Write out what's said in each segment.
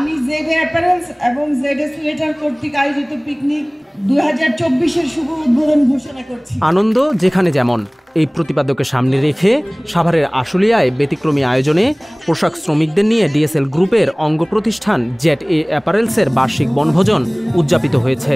আমি জেডে অ্যাপারেলস এবং জেডে সোয়েটার কর্তৃক আয়োজিত পিকনিক 2024-এর শুভ উদ্বোধন ঘোষণা করছি। আনন্দ যেখানে যেমন এই প্রতিপাদ্যকে সামনে রেখে সাভারের আশুলিয়ায় ব্যতিক্রমী আয়োজনে পোশাক শ্রমিকদের নিয়ে ডিএসএল গ্রুপের অঙ্গ প্রতিষ্ঠান জেড-এ অ্যাপারেলসের বার্ষিক বনভোজন উদযাপিত হয়েছে।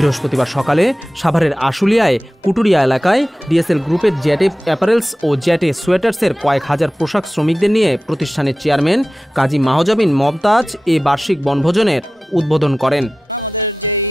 বৃহস্পতিবার সকালে সাভারের আশুলিয়ায় কুটুরিয়া এলাকায় ডিএসএল গ্রুপের জেড-এ অ্যাপারেলস ও জেড-এ সোয়েটার্সের কয়েক হাজার পোশাক শ্রমিকদের নিয়ে প্রতিষ্ঠানের চেয়ারম্যান কাজী মাহজাবিন মমতাজ এই বার্ষিক বনভোজনের উদ্বোধন করেন। আমাদের যেই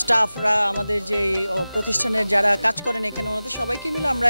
স্টাফরা, আমাদের যেই প্রতিষ্ঠানের যারা কাজ করেন এখানে, ওনাদের সবাইকে মিলে আমরা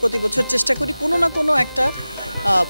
প্রতি বছর চেষ্টা করি কোনো না কোনো একটা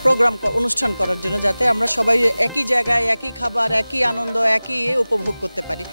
প্রোগ্রাম অনুষ্ঠান করার জন্য, যাতে আমরা সবাই একই জায়গায় একই খাবার, একই আনন্দ, একই উপভোগ করতে পারি।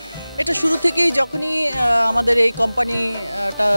এটা শুরু থেকেই যখনই আমাদের এই কোম্পানিটা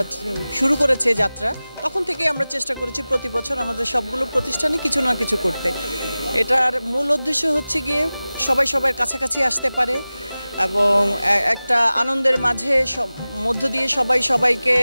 শুরু করেছে যাত্রা, তখন থেকেই আমরা চেষ্টা করেছি প্রতি বছর আমাদের সবগুলো প্রতিষ্ঠানে কিছু না কিছু করতে। এটার মূল উদ্দেশ্য হচ্ছে গিয়ে সবাই সবার কাছাকাছি আসতে পারে এবং একটা আনন্দের মাঝে মধ্য দিয়ে সবাই সবাইকে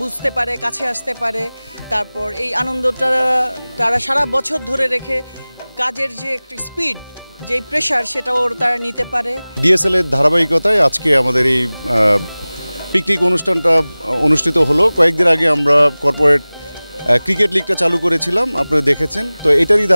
বুঝতে পারে, কাছে আসতে পারে। তারপর এই আনন্দটা তারা সারা বছর ধরে রেখে কাজের যে একটা স্পিড, যে প্রেশার, সেটাও তারা নিতে পারে। ডিএসএল এর ধারাবাহিকতায় আজকে আমাদের এই পিকনিক অনুষ্ঠানটা অনুষ্ঠিত হলো। কয়েকদিন আগে আমরা কর্পোরেট ক্রিকেট লিগটা চালু করেছিলাম, আপনারা দেখেছেন। তো এটারই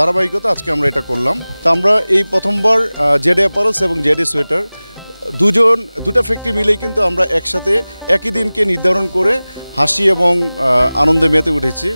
ধারাবাহিকতা আজকে আমরা এটা করলাম। তো আমরা এই প্রথমবার জেড-এ অ্যাপারেলস এবং জেড-এ সোয়েটার দুটা ফ্যাক্টরি মিলেই কিন্তু আমরা একসাথে একই দিনকে নির্ধারণ করে হাসি এবং আনন্দে মেতে উঠেছি।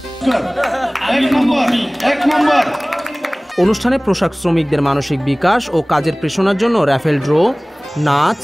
অনুষ্ঠানে পোশাক শ্রমিকদের মানসিক বিকাশ ও কাজের প্রেরণার জন্য র্যাফেল ড্র, নাচ,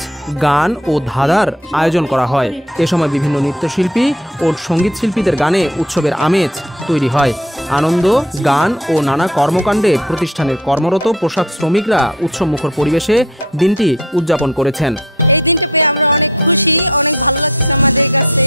গান ও ধাঁধার আয়োজন করা হয়। এ সময় বিভিন্ন নৃত্যশিল্পী ও সঙ্গীত শিল্পীদের গানে উৎসবের আমেজ তৈরি হয়। আনন্দ, গান ও নানা কর্মকাণ্ডে প্রতিষ্ঠানের কর্মরত পোশাক শ্রমিকরা উৎসবমুখর পরিবেশে দিনটি উদযাপন করেছেন। এই দিনটা পেয়ে আমরা অনেক খুশি, অনেক ভালো লাগছে আমাদের কাছে,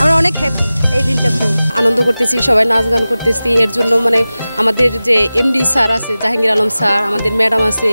আমরা অনেক হ্যাপি এই দিনটা পেয়ে। আনন্দ করতেছি, সবাই নাচ গান করতেছি। এর জন্য আমাদের যে এমডি স্যার আছে, জাহাঙ্গীর আলম স্যার, আমাদের ম্যাডাম আছে,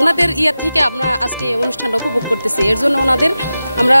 ওনাদের ইয়ার থেকে আমরা আজকে এই অনুষ্ঠানটা উপভোগ করতেছি। এর জন্য ওনাদের আমরা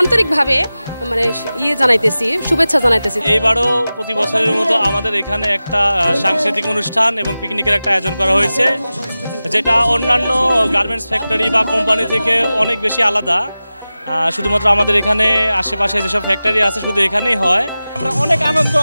আন্তরিকভাবে জানাইতেছি, শুভেচ্ছা জানাইতেছি। এইবারও প্রতি বছরের মতো আমাদের এখানে একটা সাংস্কৃতিক অনুষ্ঠান এবং পিকনিকের একটা আয়োজন করা হয়েছে, যেটা অন্যান্য গার্মেন্টস ফ্যাক্টরি বা কোম্পানি থেকে অনেক বেশি আলাদা। শুধুমাত্র আমাদের এখানে আশেপাশে যেসব ফ্যাক্টরি আছে শুধু এখানেই হয়। আমরা অনেক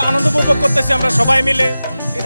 আনন্দ উপভোগ করতেছি আমরা সবাই মিলে।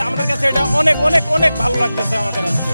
আমাদের কাছে এটা অনেক অনেক অনেক ভালো লাগতেছে আমাদের আজকে।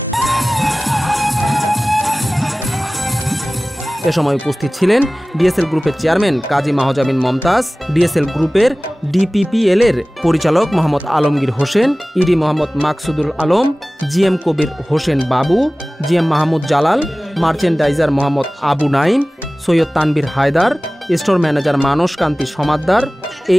এ সময় উপস্থিত ছিলেন ডিএসএল গ্রুপের চেয়ারম্যান কাজী মাহজাবিন মমতাজ, ডিএসএল গ্রুপের ডিপিপিএল এর পরিচালক Mohammad Alamgir Hossain, ED Mohammad Maksudul Alam, GM Kabir Hossain Babu, GM Mahmud Jalal, merchandiser Mohammad Abu Naim, Syed Tanvir Haider, store manager Manas Kanti Samaddar,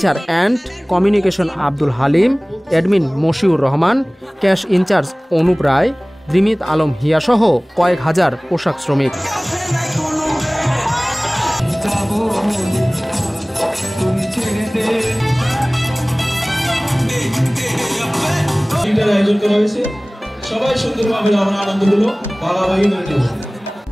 HR and communication Abdul Halim, admin Moshiur Rahman, cash incharge Anup Roy, Rimit Alam হিয়াসহ কয়েক হাজার পোশাক শ্রমিক।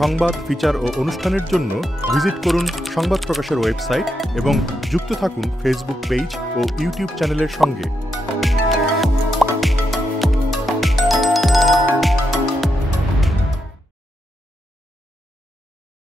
সংবাদ, ফিচার ও অনুষ্ঠানের জন্য ভিজিট করুন সংবাদ প্রকাশের ওয়েবসাইট এবং যুক্ত থাকুন ফেসবুক পেজ ও ইউটিউব চ্যানেলের সঙ্গে।